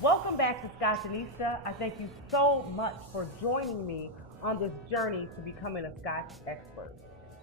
Welcome back to Scotchanista. I thank you so much for joining me on this journey to becoming a Scotch expert.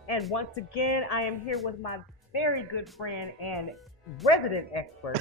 And once again, I am here with my very good friend and resident expert,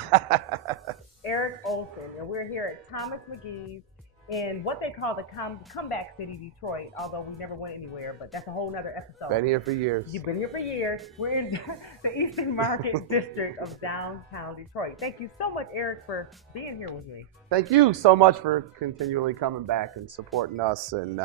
Eric Olson. And we're here at Thomas Magee's in what they call the comeback city, Detroit, although we never went anywhere, but that's a whole nother episode. Been here for years. You've been here for years. We're in the Eastern Market District of downtown Detroit. Thank you so much, Eric, for being here with me. Thank you so much for continually coming back and supporting us and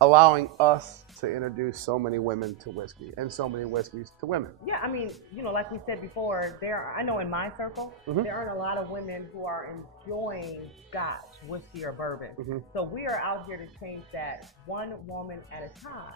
allowing us to introduce so many women to whiskey and so many whiskeys to women. Yeah, I mean, like we said before, I know in my circle, there aren't a lot of women who are enjoying Scotch, whiskey, or bourbon. So we are out here to change that one woman at a time.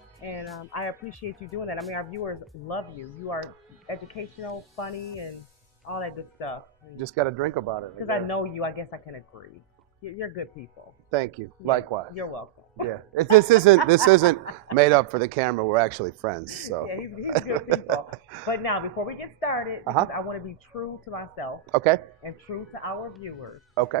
And I appreciate you doing that. I mean, our viewers love you. You are educational, funny, and all that good stuff. Just got to drink about it. Because I know you, I guess I can agree. You're good people. Thank you. Yeah, likewise. You're welcome. Yeah. This isn't made up for the camera. We're actually friends. So. Yeah, he's good people. But now, before we get started, because I want to be true to myself. Okay. And true to our viewers. Okay.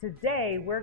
Today we're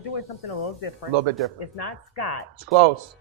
doing something a little different. A little bit different. It's not Scotch. It's close.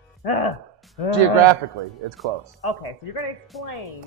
Geographically, it's close. Okay, so you're gonna explain.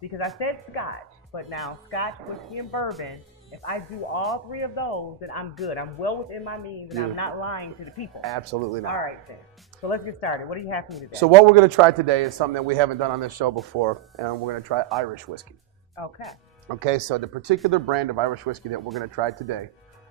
Because I said Scotch, but now Scotch, whiskey, and bourbon. If I do all three of those, then I'm good. I'm well within my means, and I'm not lying to the people. Absolutely not. All right, then. So let's get started. What do you have for me today? So what we're going to try today is something that we haven't done on this show before, and we're going to try Irish whiskey. Okay. Okay, so the particular brand of Irish whiskey that we're going to try today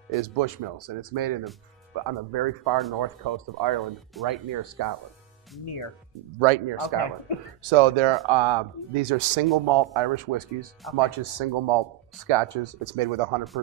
is Bushmills, and it's made on the very far north coast of Ireland, right near Scotland. Right near Scotland. So these are single malt Irish whiskeys, much as single malt Scotches. It's made with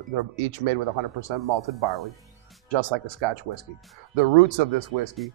they're each made with 100% malted barley, just like a Scotch whiskey. The roots of this whiskey,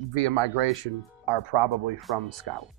via migration, are probably from Scotland.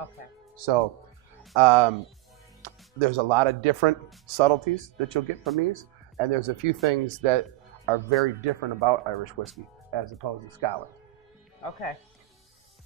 Okay. So there's a lot of different subtleties that you'll get from these, and there's a few things that are very different about Irish whiskey as opposed to Scotland. Okay.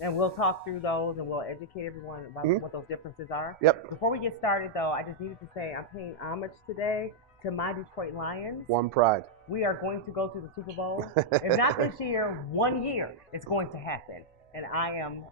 And we'll talk through those and we'll educate everyone about what those differences are. Yep. Before we get started, though, I just needed to say I'm paying homage today to my Detroit Lions. One pride. We are going to go to the Super Bowl. If not this year, 1 year, it's going to happen. And I am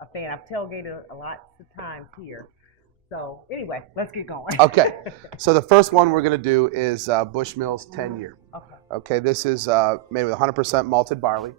a fan. I've tailgated a lot of times here. So anyway, let's get going. Okay. So the first one we're going to do is Bushmills 10-year. Okay. This is made with 100% malted barley.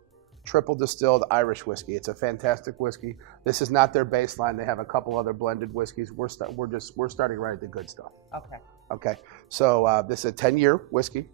Triple distilled Irish whiskey. It's a fantastic whiskey. This is not their baseline. They have a couple other blended whiskeys. We're starting right at the good stuff. Okay. Okay. So this is a 10-year whiskey.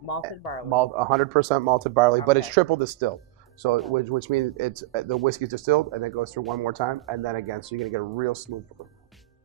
Malted barley. 100% malted barley, but it's triple distilled. So which means the whiskey's distilled and then goes through one more time and then again. So you're gonna get a real smooth.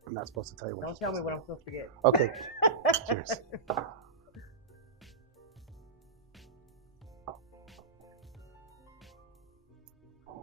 I'm not supposed to tell you what. Don't tell me what I'm supposed to get. Okay. Cheers.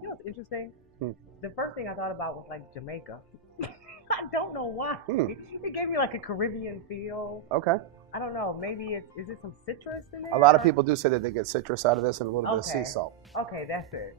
You know what's interesting? The first thing I thought about was like Jamaica. I don't know why. It gave me like a Caribbean feel. Okay. I don't know. Maybe is it some citrus in there? A lot of people do say that they get citrus out of this and a little bit of sea salt. Okay, that's it.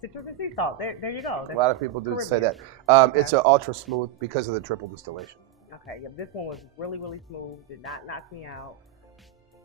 Citrus and sea salt. There you go. A lot of people do say that. It's an ultra smooth because of the triple distillation. Okay. Yeah, this one was really, really smooth. Did not knock me out.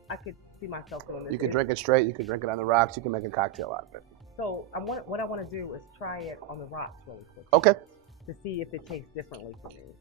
I could see myself doing this. You can drink it straight. You can drink it on the rocks. You can make a cocktail out of it. So what I want to do is try it on the rocks really quick. Okay. To see if it tastes differently for me.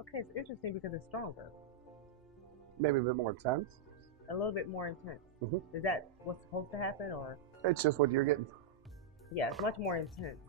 Okay, it's interesting because it's stronger. Maybe a bit more intense. A little bit more intense. Is that what's supposed to happen, or? It's just what you're getting. Yeah, it's much more intense.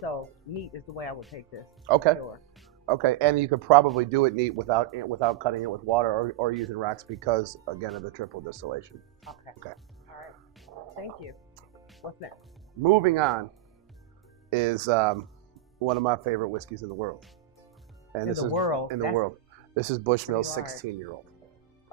So neat is the way I would take this. Okay. Sure. Okay, and you could probably do it neat without cutting it with water or using rocks because, again, of the triple distillation. Okay. All right. Thank you. What's next? Moving on is one of my favorite whiskeys in the world. And in the world? This is Bushmill's 16-year-old.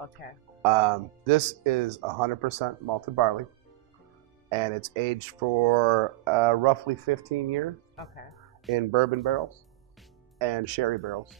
Okay. This is 100% malted barley, and it's aged for roughly 15 years in bourbon barrels and sherry barrels,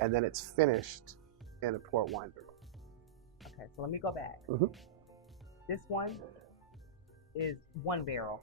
and then it's finished in a port wine barrel. Okay, so let me go back. This one is one barrel.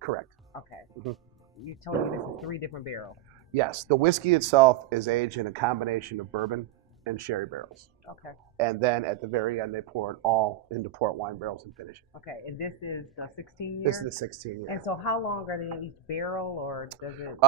Correct. Okay. you're telling me this is 3 different barrels. Yes, the whiskey itself is aged in a combination of bourbon and sherry barrels. Okay. And then at the very end, they pour it all into port wine barrels and finish it. Okay, and this is the 16 year? This is the 16 year. And so how long are they in each barrel, or does it?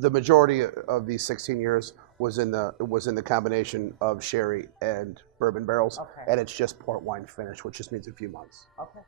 The majority of these 16 years was in the combination of sherry and bourbon barrels, okay. And it's just port wine finish, which just means a few months. Okay.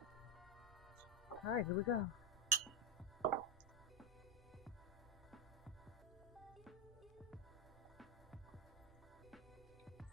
All right, here we go.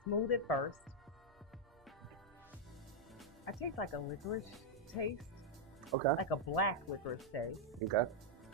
Smooth at first. I taste like a licorice taste. Okay. Like a black licorice taste. Okay.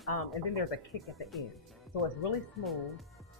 And then there's a kick at the end. So it's really smooth,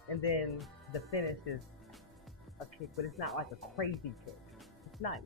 and then the finish is a kick, but it's not like a crazy kick. It's nice.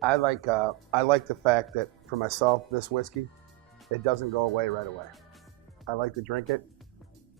I like the fact that for myself, this whiskey, it doesn't go away right away. I like to drink it,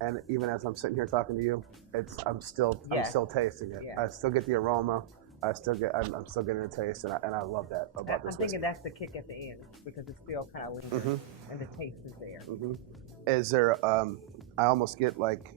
and even as I'm sitting here talking to you, I'm still tasting it. Yeah. I still get the aroma. I'm still getting the taste, and I love that about this whiskey. I'm thinking that's the kick at the end because it's still kind of lingering, and the taste is there. Is there? I almost get like,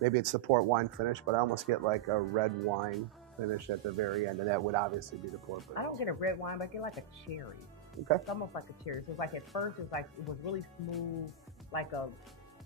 maybe it's the port wine finish, but I almost get like a red wine finish at the very end, and that would obviously be the port finish. I don't get a red wine, but I get like a cherry. Okay. It's almost like a cherry. So it's like at first it was really smooth, like a,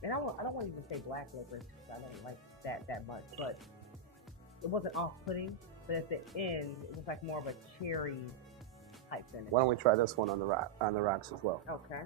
and I don't want to even say black licorice because I don't like that much, but it wasn't off-putting. But at the end, it was like more of a cherry type finish. Why don't we try this one on the rocks as well? Okay.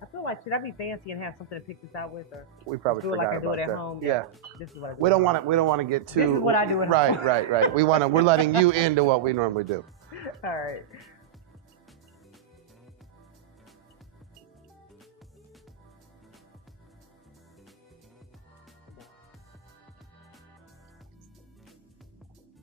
I feel like, should I be fancy and have something to pick this out with, or we probably do it like I do it at that. home? Yeah. This is what I do. We don't want to get too. This is what I do at home. Right. We're letting you into what we normally do. All right.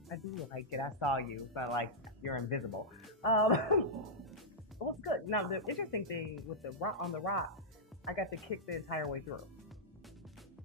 I do like it. I saw you, but like you're invisible. It was good. Now the interesting thing with the rock on the rock, I got to kick the entire way through.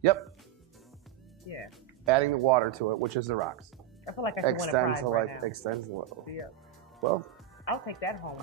Yep. Yeah. Adding the water to it, which is the rocks. I feel like I should win a prize right now. Extends the level. Yeah. Well, I'll take that home.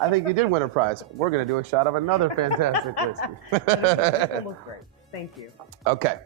I think you did win a prize. We're gonna do a shot of another fantastic whiskey. This looks great. Thank you. Okay.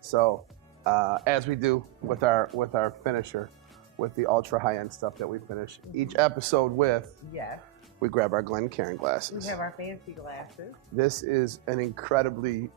So, as we do with our finisher, with the ultra high-end stuff that we finish each episode with, yes, we grab our Glencairn glasses. We have our fancy glasses. This is an incredibly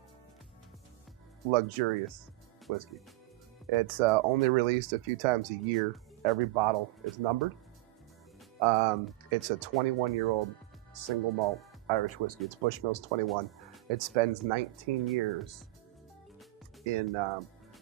luxurious whiskey. It's only released a few times a year. Every bottle is numbered. It's a 21-year-old single malt Irish whiskey. It's Bushmill's 21. It spends 19 years in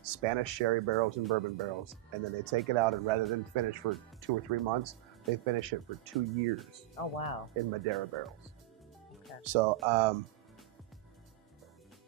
Spanish sherry barrels and bourbon barrels, and then they take it out, and rather than finish for 2 or 3 months, they finish it for 2 years. Oh wow! In Madeira barrels. Okay. So,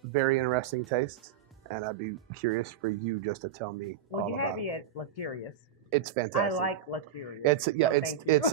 very interesting taste, and I'd be curious for you just to tell me all about it. Well, you have me at luxurious. It's fantastic. I like luxurious. It's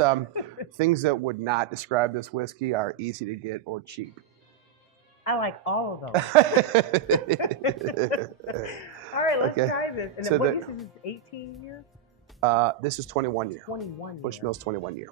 things that would not describe this whiskey are easy to get or cheap. I like all of those. All right, let's try this. And so what is this? 18 years? This is 21 year. 21 year. Bushmill's 21 year.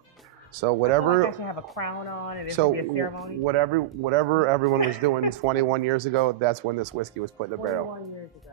So whatever. I should have a crown on, and it should be a ceremony. Whatever everyone was doing 21 years ago, that's when this whiskey was put in a barrel. 21 years ago.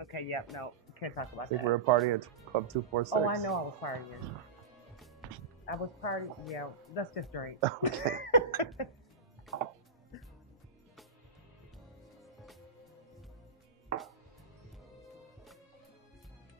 Okay. Yep. No, can't talk about that. I think we were partying at Club 246. Oh, I know I was partying. I was partying. Yeah. Let's just drink. Okay.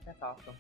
That's awesome.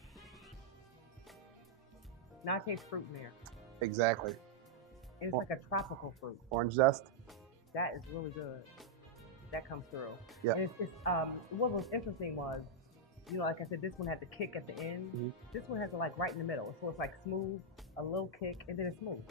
Now I taste fruit in there. Exactly. And it's like a tropical fruit. Orange zest. That is really good. That comes through. Yeah. And what was interesting was, like I said, this one had the kick at the end. Mm-hmm. This one has it like right in the middle. So it's like smooth, a little kick, and then it's smooth.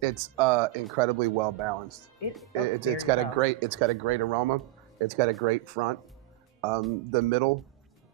It's incredibly well balanced. It's got a great aroma. It's got a great front. The middle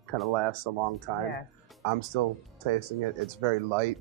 kind of lasts a long time. Yeah. I'm still tasting it. It's very light.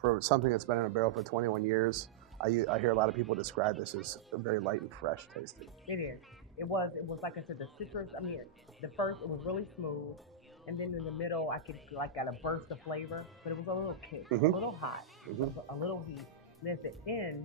For something that's been in a barrel for 21 years, I hear a lot of people describe this as very light and fresh tasting. It is. It was like I said, the citrus. I mean, the first it was really smooth, and then in the middle I got a burst of flavor, but it was a little kick, a little hot, a little heat. And at the end,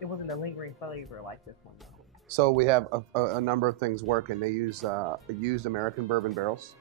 it wasn't a lingering flavor like this one though. So we have a number of things working. They use used American bourbon barrels,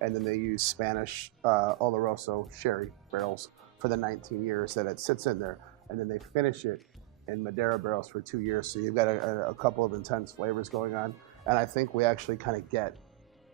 and then they use Spanish Oloroso sherry barrels for the 19 years that it sits in there, and then they finish it in Madeira barrels for 2 years. So you've got a couple of intense flavors going on, and I think we actually kind of get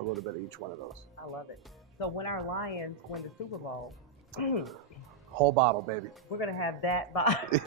a little bit of each one of those. I love it. So when our Lions win the Super Bowl, whole bottle, baby. We're gonna have that bottle.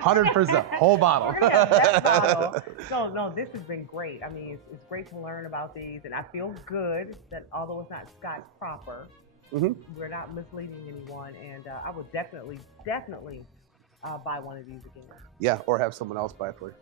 100%, whole bottle. We're gonna have that bottle. So no, this has been great. I mean, it's great to learn about these, and I feel good that although it's not Scotch proper, we're not misleading anyone, and I would definitely buy one of these again. Yeah, or have someone else buy it for you.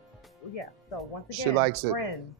Yeah. So once again, she likes friends,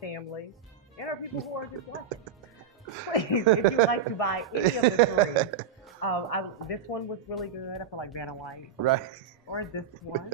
family, and our people who are just watching. Please, if you'd like to buy any of the three, this one was really good. I feel like Vanna White. Right. Or this one.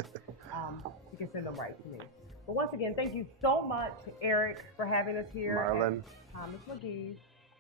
You can send them right to me. But once again, thank you so much, Eric, for having us here. Marlon. Thomas Magee.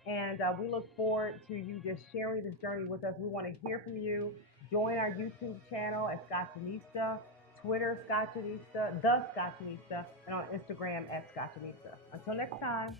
And we look forward to you just sharing this journey with us. We want to hear from you. Join our YouTube channel at Scotchanista, Twitter, Scotchanista, The Scotchanista, and on Instagram at Scotchanista. Until next time.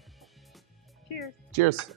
Cheers. Cheers.